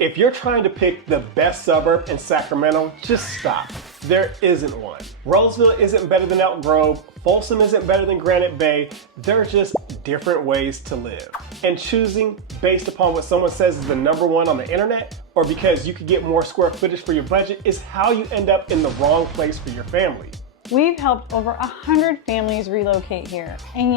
If you're trying to pick the best suburb in Sacramento, just stop. There isn't one. Roseville isn't better than Elk Grove. Folsom isn't better than Granite Bay. They're just different ways to live. And choosing based upon what someone says is the #1 on the internet, or because you could get more square footage for your budget, is how you end up in the wrong place for your family. We've helped over 100 families relocate here. And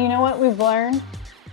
you know what we've learned?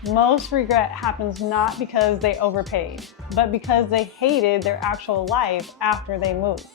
Most regret happens not because they overpaid, but because they hated their actual life after they moved.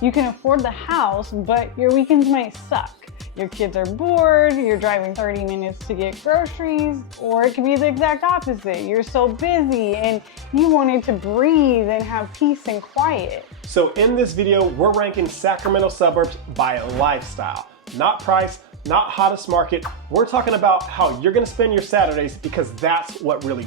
You can afford the house, but your weekends might suck. Your kids are bored, you're driving 30 minutes to get groceries, or it could be the exact opposite. You're so busy and you wanted to breathe and have peace and quiet. So in this video, we're ranking Sacramento suburbs by lifestyle, not price, not hottest market. We're talking about how you're gonna spend your Saturdays, because that's what really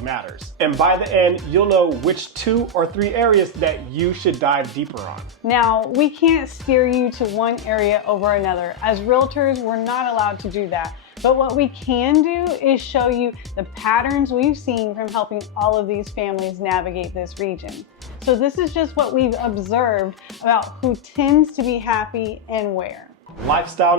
matters. And by the end, you'll know which 2 or 3 areas that you should dive deeper on. Now, we can't steer you to one area over another. As realtors, we're not allowed to do that. But what we can do is show you the patterns we've seen from helping all of these families navigate this region. So this is just what we've observed about who tends to be happy and where. Lifestyle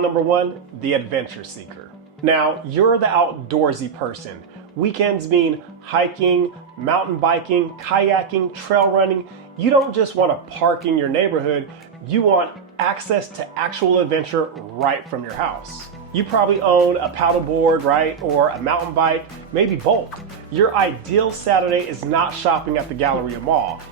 #1, the adventure seeker. Now, you're the outdoorsy person. Weekends mean hiking, mountain biking, kayaking, trail running. You don't just want to park in your neighborhood, you want access to actual adventure right from your house. You probably own a paddleboard, right? Or a mountain bike, maybe both. Your ideal Saturday is not shopping at the Galleria Mall,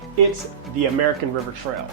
it's the American River Trail.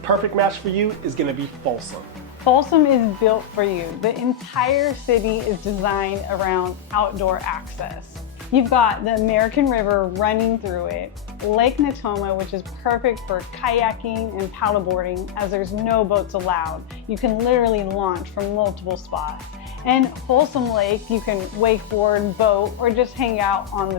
Perfect match for you is going to be Folsom. Folsom is built for you. The entire city is designed around outdoor access. You've got the American River running through it, Lake Natoma, which is perfect for kayaking and paddleboarding as there's no boats allowed. You can literally launch from multiple spots. And Folsom Lake, you can wakeboard, boat, or just hang out on the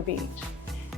beach.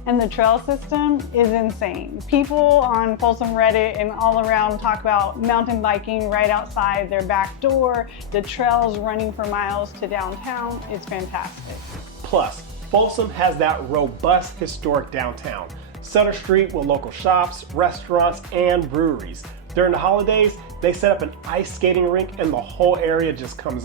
And the trail system is insane. People on Folsom Reddit and all around talk about mountain biking right outside their back door, the trails running for miles to downtown. It's fantastic. Plus, Folsom has that robust historic downtown. Sutter Street with local shops, restaurants, and breweries. During the holidays, they set up an ice skating rink and the whole area just comes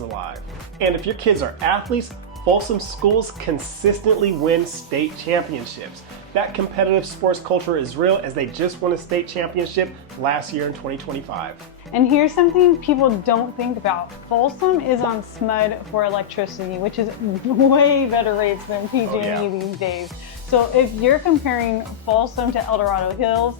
alive. And if your kids are athletes, Folsom schools consistently win state championships. That competitive sports culture is real, as they just won a state championship last year in 2025. And here's something people don't think about. Folsom is on SMUD for electricity, which is way better rates than PG&E these days. So if you're comparing Folsom to El Dorado Hills,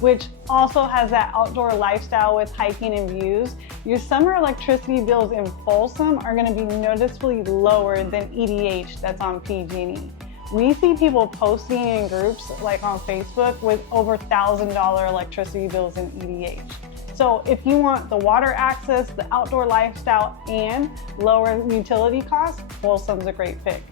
which also has that outdoor lifestyle with hiking and views, your summer electricity bills in Folsom are going to be noticeably lower than EDH that's on PG&E. We see people posting in groups like on Facebook with over $1,000 electricity bills in EDH. So if you want the water access, the outdoor lifestyle, and lower utility costs, Folsom's a great pick.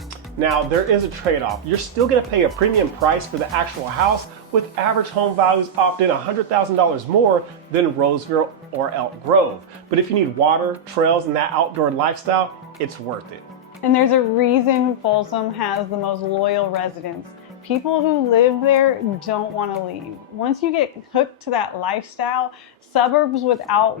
Now, there is a trade-off. You're still gonna pay a premium price for the actual house, with average home values often $100,000 more than Roseville or Elk Grove. But if you need water, trails, and that outdoor lifestyle, it's worth it. And there's a reason Folsom has the most loyal residents. People who live there don't want to leave. Once you get hooked to that lifestyle, suburbs without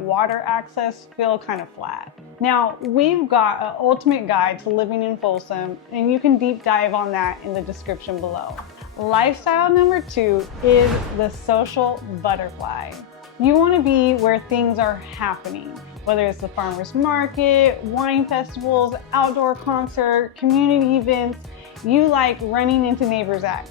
water access feel kind of flat. Now, we've got an ultimate guide to living in Folsom, and you can deep dive on that in the description below. Lifestyle #2 is the social butterfly. You want to be where things are happening, whether it's the farmer's market, wine festivals, outdoor concert, community events. You like running into neighbors at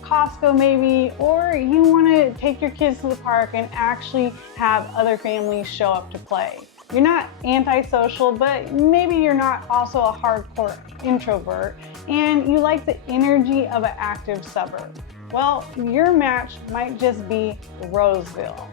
Costco maybe, or you want to take your kids to the park and actually have other families show up to play. You're not antisocial, but maybe you're not also a hardcore introvert, and you like the energy of an active suburb. Well, your match might just be Roseville.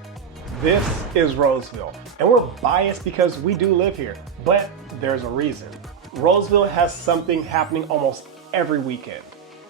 This is Roseville, and we're biased because we do live here, but there's a reason. Roseville has something happening almost every weekend.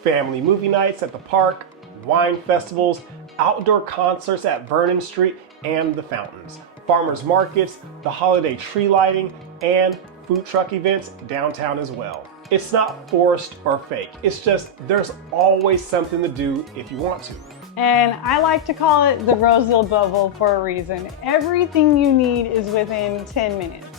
Family movie nights at the park, wine festivals, outdoor concerts at Vernon Street and the fountains, farmers markets, the holiday tree lighting, and food truck events downtown as well. It's not forced or fake. It's just there's always something to do if you want to. And I like to call it the Roseville bubble for a reason. Everything you need is within 10 minutes.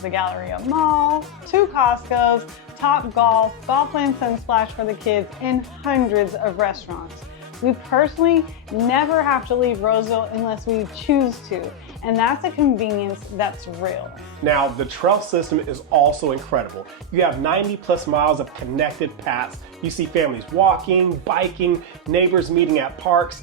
The Galleria Mall, 2 Costco's, Top Golf, Golfland Sunsplash for the kids, and hundreds of restaurants. We personally never have to leave Roseville unless we choose to, and that's a convenience that's real. Now, the trail system is also incredible. You have 90+ miles of connected paths. You see families walking, biking, neighbors meeting at parks.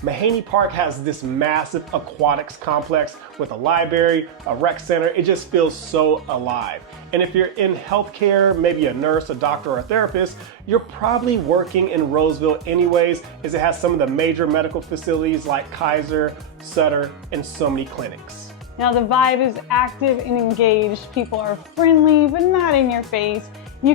Mahaney Park has this massive aquatics complex with a library, a rec center. It just feels so alive. And if you're in healthcare, maybe a nurse, a doctor, or a therapist, you're probably working in Roseville anyways, as it has some of the major medical facilities like Kaiser, Sutter, and so many clinics. Now the vibe is active and engaged. People are friendly, but not in your face. You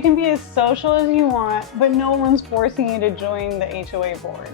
can be as social as you want, but no one's forcing you to join the HOA board.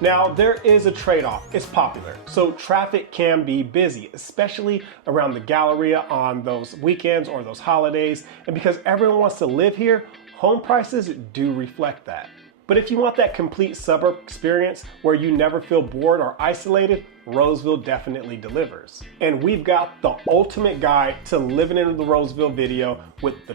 Now, there is a trade-off. It's popular, so traffic can be busy, especially around the Galleria on those weekends or those holidays. And because everyone wants to live here, home prices do reflect that. But if you want that complete suburb experience where you never feel bored or isolated, Roseville definitely delivers. And we've got the ultimate guide to living in the Roseville video with the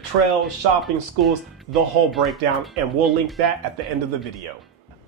trails, shopping, schools, the whole breakdown, and we'll link that at the end of the video.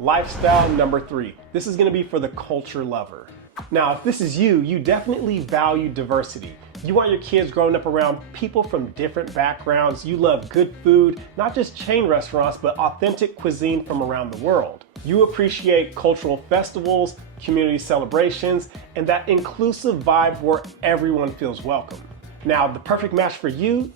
Lifestyle number 3. This is going to be for the culture lover. Now, if this is you, you definitely value diversity. You want your kids growing up around people from different backgrounds. You love good food, not just chain restaurants, but authentic cuisine from around the world. You appreciate cultural festivals, community celebrations, and that inclusive vibe where everyone feels welcome. Now, the perfect match for you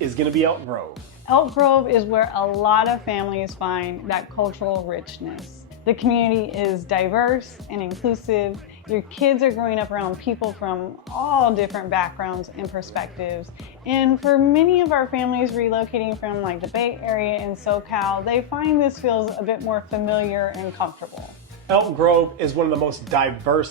is going to be Elk Grove. Elk Grove is where a lot of families find that cultural richness. The community is diverse and inclusive. Your kids are growing up around people from all different backgrounds and perspectives. And for many of our families relocating from like the Bay Area and SoCal, they find this feels a bit more familiar and comfortable. Elk Grove is one of the most diverse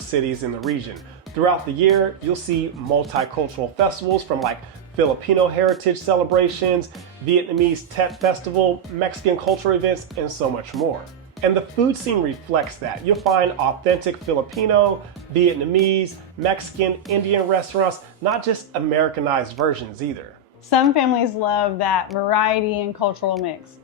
cities in the region. Throughout the year, you'll see multicultural festivals from like Filipino heritage celebrations, Vietnamese Tet Festival, Mexican culture events, and so much more. And the food scene reflects that. You'll find authentic Filipino, Vietnamese, Mexican, Indian restaurants, not just Americanized versions either. Some families love that variety and cultural mix,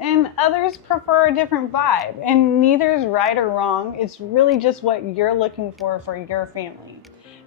and others prefer a different vibe. And neither is right or wrong. It's really just what you're looking for your family.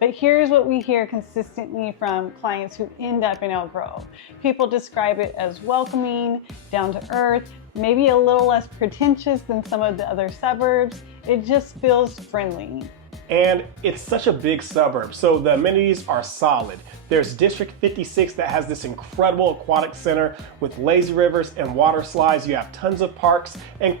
But here's what we hear consistently from clients who end up in Elk Grove. People describe it as welcoming, down to earth, maybe a little less pretentious than some of the other suburbs. It just feels friendly. And it's such a big suburb, so the amenities are solid. There's District 56 that has this incredible aquatic center with lazy rivers and water slides. You have tons of parks and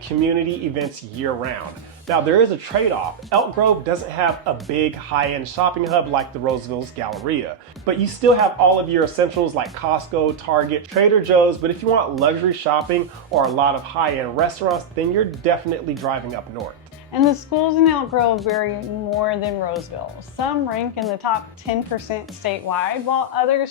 community events year-round. Now, there is a trade-off. Elk Grove doesn't have a big high-end shopping hub like the Roseville's Galleria, but you still have all of your essentials like Costco, Target, Trader Joe's. But if you want luxury shopping or a lot of high-end restaurants, then you're definitely driving up north. And the schools in Elk Grove vary more than Roseville. Some rank in the top 10% statewide, while others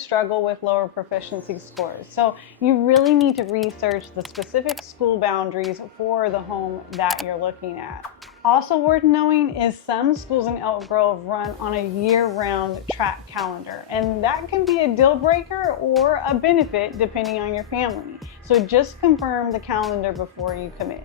struggle with lower proficiency scores. So you really need to research the specific school boundaries for the home that you're looking at. Also worth knowing is some schools in Elk Grove run on a year-round track calendar, and that can be a deal breaker or a benefit depending on your family. So just confirm the calendar before you commit.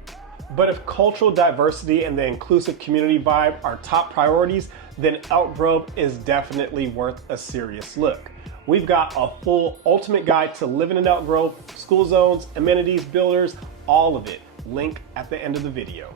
But if cultural diversity and the inclusive community vibe are top priorities, then Elk Grove is definitely worth a serious look. We've got a full ultimate guide to living in Elk Grove, school zones, amenities, builders, all of it. Link at the end of the video.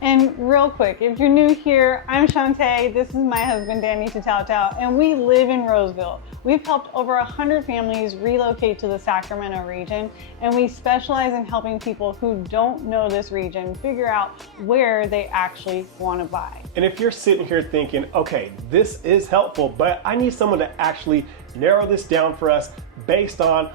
And real quick, if you're new here, I'm Shantae, this is my husband Danny Tatao, and we live in Roseville. We've helped over 100 families relocate to the Sacramento region, and we specialize in helping people who don't know this region figure out where they actually want to buy. And if you're sitting here thinking, okay, this is helpful, but I need someone to actually narrow this down for us based on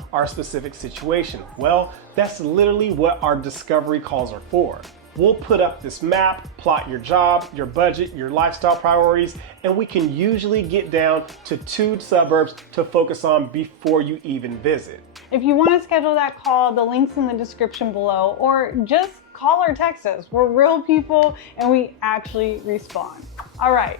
our specific situation, well, that's literally what our discovery calls are for. We'll put up this map, plot your job, your budget, your lifestyle priorities, and we can usually get down to 2 suburbs to focus on before you even visit. If you want to schedule that call, the link's in the description below, or just call or text us. We're real people and we actually respond. All right,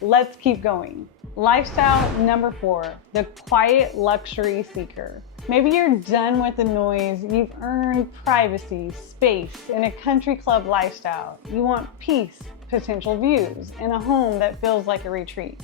Let's keep going. Lifestyle number 4, the quiet luxury seeker. Maybe you're done with the noise, you've earned privacy, space, and a country club lifestyle. You want peace, potential views, and a home that feels like a retreat.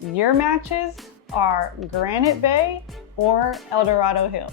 Your matches are Granite Bay or El Dorado Hills.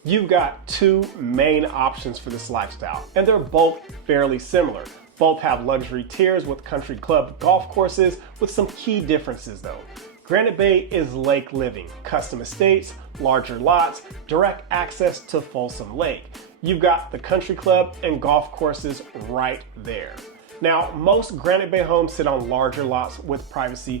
You've got two main options for this lifestyle, and they're both fairly similar. Both have luxury tiers with country club golf courses, with some key differences though. Granite Bay is lake living, custom estates, larger lots, direct access to Folsom Lake. You've got the country club and golf courses right there. Now, most Granite Bay homes sit on larger lots with privacy,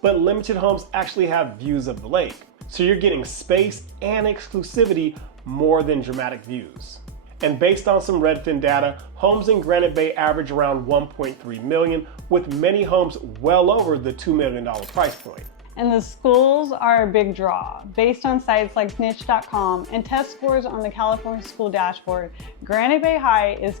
but limited homes actually have views of the lake. So you're getting space and exclusivity more than dramatic views. And based on some Redfin data, homes in Granite Bay average around $1.3 million, with many homes well over the $2 million price point. And the schools are a big draw. Based on sites like snitch.com and test scores on the California School Dashboard, Granite Bay High is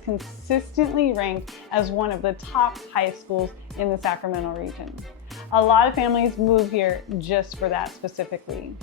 consistently ranked as one of the top high schools in the Sacramento region. A lot of families move here just for that specifically.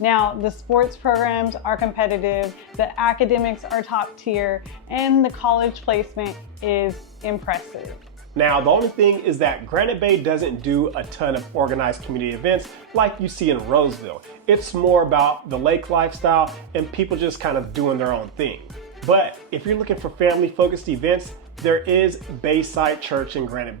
Now, the sports programs are competitive, the academics are top tier, and the college placement is impressive. Now, the only thing is that Granite Bay doesn't do a ton of organized community events like you see in Roseville. It's more about the lake lifestyle and people just kind of doing their own thing. But if you're looking for family-focused events, there is Bayside Church in Granite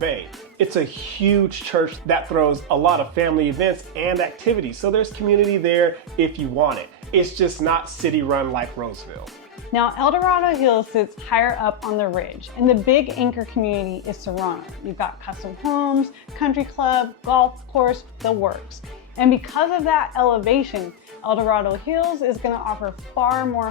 Bay. It's a huge church that throws a lot of family events and activities, so there's community there if you want it. It's just not city-run like Roseville. Now, El Dorado Hills sits higher up on the ridge, and the big anchor community is Serrano. You've got custom homes, country club, golf course, the works. And because of that elevation, El Dorado Hills is going to offer far more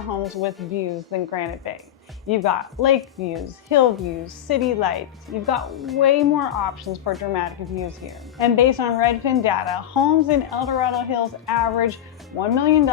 homes with views than Granite Bay. You've got lake views, hill views, city lights. You've got way more options for dramatic views here. And based on Redfin data, homes in El Dorado Hills average $1 million,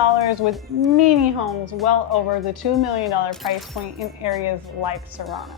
with many homes well over the $2 million price point in areas like Serrano.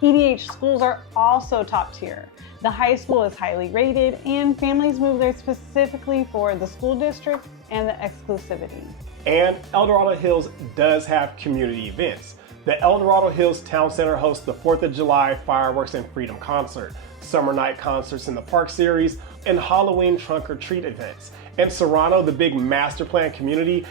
EDH schools are also top tier. The high school is highly rated, and families move there specifically for the school district and the exclusivity. And El Dorado Hills does have community events. The El Dorado Hills Town Center hosts the 4th of July Fireworks and Freedom Concert, Summer Night Concerts in the Park Series, and Halloween Trunk or Treat events. And Serrano, the big master plan community,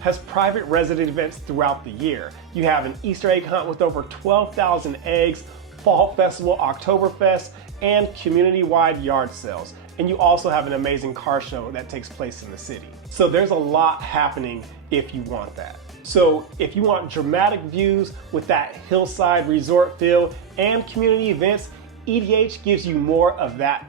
has private resident events throughout the year. You have an Easter egg hunt with over 12,000 eggs, Fall Festival, Oktoberfest, and community-wide yard sales. And you also have an amazing car show that takes place in the city. So there's a lot happening if you want that. So if you want dramatic views with that hillside resort feel and community events, EDH gives you more of that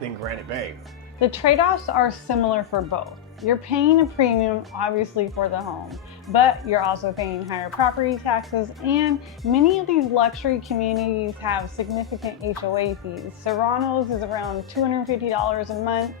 than Granite Bay. The trade-offs are similar for both. You're paying a premium, obviously, for the home, but you're also paying higher property taxes, and many of these luxury communities have significant HOA fees. Serrano's is around $250 a month,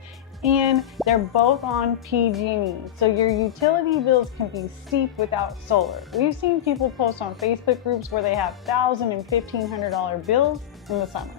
and they're both on PG&E, so your utility bills can be steep without solar. We've seen people post on Facebook groups where they have $1,000 and $1,500 bills in the summer.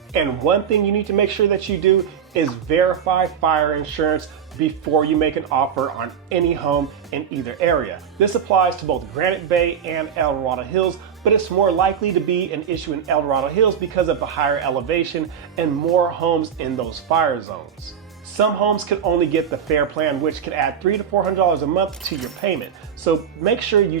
And one thing you need to make sure that you do is verify fire insurance before you make an offer on any home in either area. This applies to both Granite Bay and El Dorado Hills, but it's more likely to be an issue in El Dorado Hills because of the higher elevation and more homes in those fire zones. Some homes could only get the fair plan, which could add $300 to $400 a month to your payment. So make sure you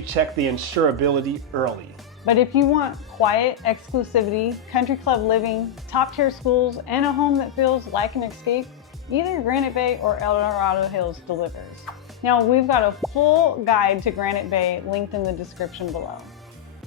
check the insurability early. But if you want quiet exclusivity, country club living, top tier schools, and a home that feels like an escape, either Granite Bay or El Dorado Hills delivers. Now, we've got a full guide to Granite Bay linked in the description below.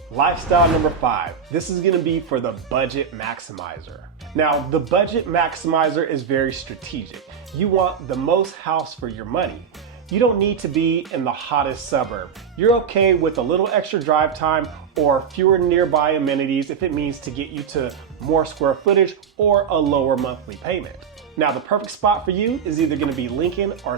Lifestyle number 5. This is gonna be for the budget maximizer. Now, the budget maximizer is very strategic. You want the most house for your money. You don't need to be in the hottest suburb. You're okay with a little extra drive time or fewer nearby amenities if it means to get you to more square footage or a lower monthly payment. Now, the perfect spot for you is either gonna be Lincoln or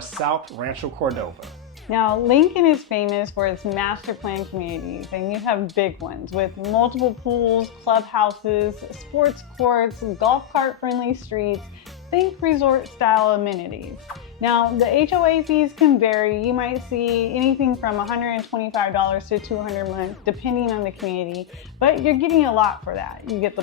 South Rancho Cordova. Now, Lincoln is famous for its master plan communities, and you have big ones with multiple pools, clubhouses, sports courts, golf cart friendly streets, think resort style amenities. Now, the HOA fees can vary. You might see anything from $125 to $200 a month, depending on the community, but you're getting a lot for that. You get the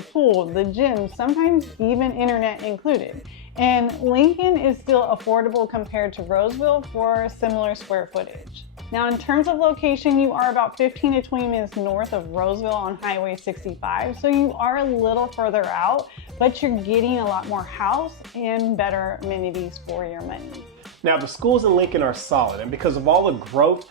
pool, the gym, sometimes even internet included. And Lincoln is still affordable compared to Roseville for similar square footage. Now, in terms of location, you are about 15 to 20 minutes north of Roseville on Highway 65, so you are a little further out, but you're getting a lot more house and better amenities for your money. Now, the schools in Lincoln are solid, and because of all the growth,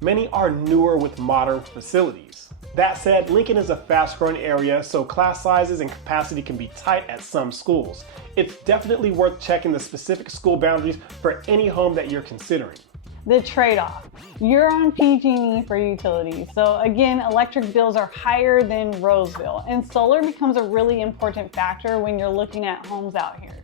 many are newer with modern facilities. That said, Lincoln is a fast-growing area, so class sizes and capacity can be tight at some schools. It's definitely worth checking the specific school boundaries for any home that you're considering. The trade-off. You're on PG&E for utilities. So again, electric bills are higher than Roseville, and solar becomes a really important factor when you're looking at homes out here.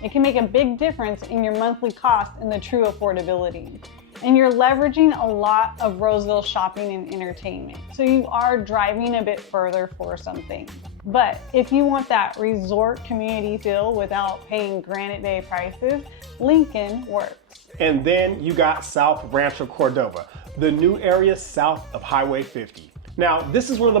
It can make a big difference in your monthly cost and the true affordability. And you're leveraging a lot of Roseville shopping and entertainment. So you are driving a bit further for something. But if you want that resort community feel without paying Granite Day prices, Lincoln works. And then you got South Rancho Cordova, the new area south of Highway 50. Now, this is one of the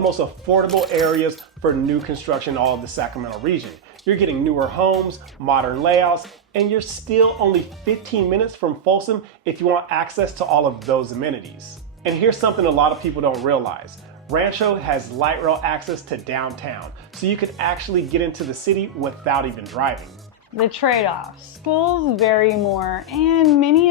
most affordable areas for new construction in all of the Sacramento region. You're getting newer homes, modern layouts, and you're still only 15 minutes from Folsom if you want access to all of those amenities. And here's something a lot of people don't realize. Rancho has light rail access to downtown, so you can actually get into the city without even driving. The trade-off. Schools vary more, and many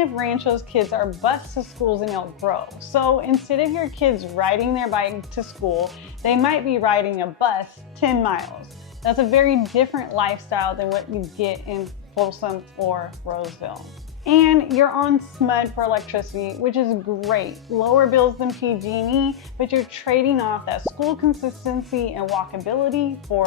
of Rancho's kids are bused to schools in Elk Grove. So instead of your kids riding their bike to school, they might be riding a bus 10 miles. That's a very different lifestyle than what you get in Folsom or Roseville. And you're on SMUD for electricity, which is great. Lower bills than PG&E, but you're trading off that school consistency and walkability for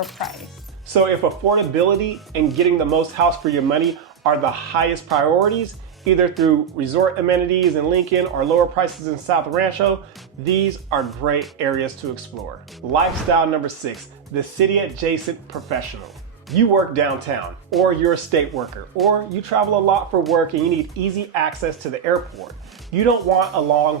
price. So if affordability and getting the most house for your money are the highest priorities, either through resort amenities in Lincoln or lower prices in South Rancho, these are great areas to explore. Lifestyle number 6, the city adjacent professional. You work downtown, or you're a state worker, or you travel a lot for work and you need easy access to the airport. You don't want a long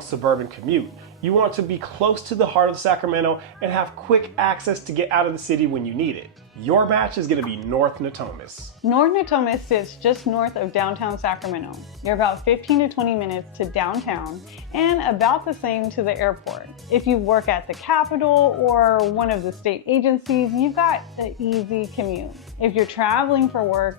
suburban commute. You want to be close to the heart of Sacramento and have quick access to get out of the city when you need it. Your match is going to be North Natomas. North Natomas sits just north of downtown Sacramento. You're about 15 to 20 minutes to downtown and about the same to the airport. If you work at the Capitol or one of the state agencies, you've got the easy commute. If you're traveling for work,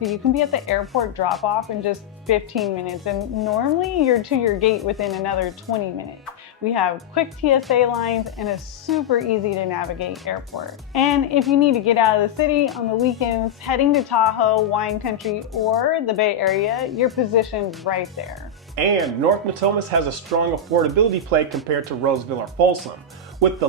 you can be at the airport drop-off in just 15 minutes, and normally you're to your gate within another 20 minutes. We have quick TSA lines and a super easy to navigate airport. And if you need to get out of the city on the weekends, heading to Tahoe, Wine Country, or the Bay Area, you're positioned right there. And North Natomas has a strong affordability play compared to Roseville or Folsom. With the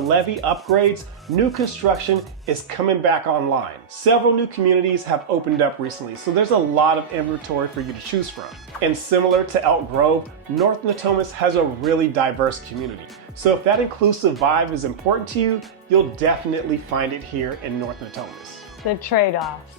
levee upgrades, new construction is coming back online. Several new communities have opened up recently, so there's a lot of inventory for you to choose from. And similar to Elk Grove, North Natomas has a really diverse community. So if that inclusive vibe is important to you, you'll definitely find it here in North Natomas. The trade-offs.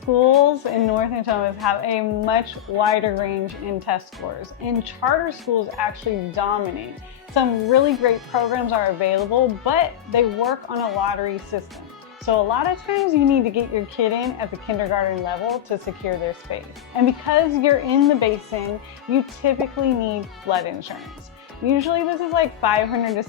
Schools in North Natomas have a much wider range in test scores, and charter schools actually dominate. Some really great programs are available, but they work on a lottery system. So a lot of times you need to get your kid in at the kindergarten level to secure their space. And because you're in the basin, you typically need flood insurance. Usually this is like $500 to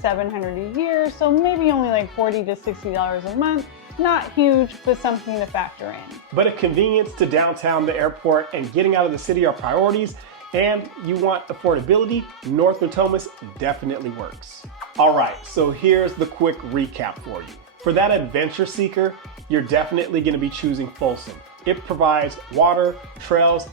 $700 a year, so maybe only like $40 to $60 a month. Not huge, but something to factor in. But if convenience to downtown, the airport, and getting out of the city are priorities, and you want affordability, North Natomas definitely works. All right, so here's the quick recap for you. For that adventure seeker, you're definitely going to be choosing Folsom. It provides water, trails,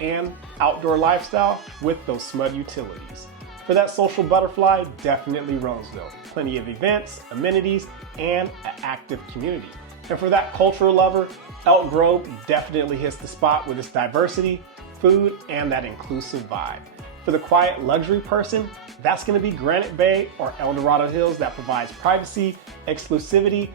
and outdoor lifestyle with those SMUD utilities. For that social butterfly, definitely Roseville. Plenty of events, amenities, and an active community. And for that cultural lover, Elk Grove definitely hits the spot with its diversity, food, and that inclusive vibe. For the quiet luxury person, that's going to be Granite Bay or El Dorado Hills that provides privacy, exclusivity,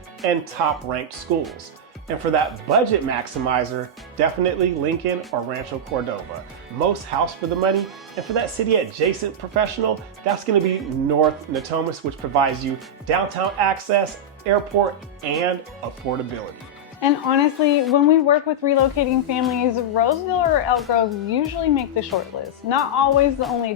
and top-ranked schools. And for that budget maximizer, definitely Lincoln or Rancho Cordova. Most house for the money. And for that city adjacent professional, that's gonna be North Natomas, which provides you downtown access, airport, and affordability. And honestly, when we work with relocating families, Roseville or Elk Grove usually make the short list. Not always the only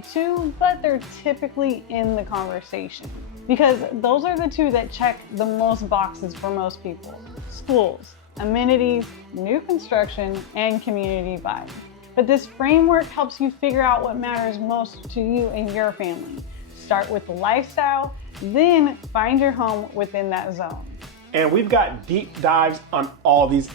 two, but they're typically in the conversation. Because those are the two that check the most boxes for most people. Schools, amenities, new construction, and community vibe. But this framework helps you figure out what matters most to you and your family. Start with the lifestyle, then find your home within that zone. And we've got deep dives on all these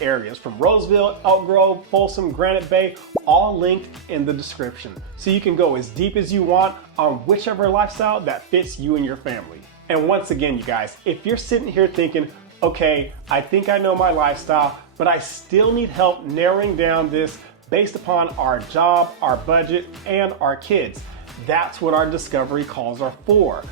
areas from Roseville, Elk Grove, Folsom, Granite Bay, all linked in the description. So you can go as deep as you want on whichever lifestyle that fits you and your family. And once again, you guys, if you're sitting here thinking, okay, I think I know my lifestyle, but I still need help narrowing down this based upon our job, our budget, and our kids, that's what our discovery calls are for.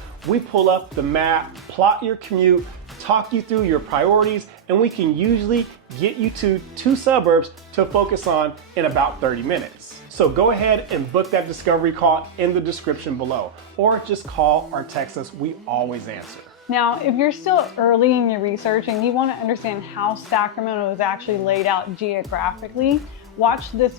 We pull up the map, plot your commute, talk you through your priorities, and we can usually get you to 2 suburbs to focus on in about 30 minutes. So go ahead and book that discovery call in the description below, or just call or text us. We always answer. Now, if you're still early in your research and you want to understand how Sacramento is actually laid out geographically, watch this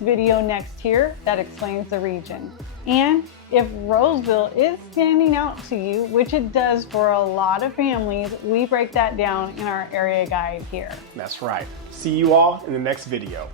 video next here that explains the region. And if Roseville is standing out to you, which it does for a lot of families, we break that down in our area guide here. That's right. See you all in the next video.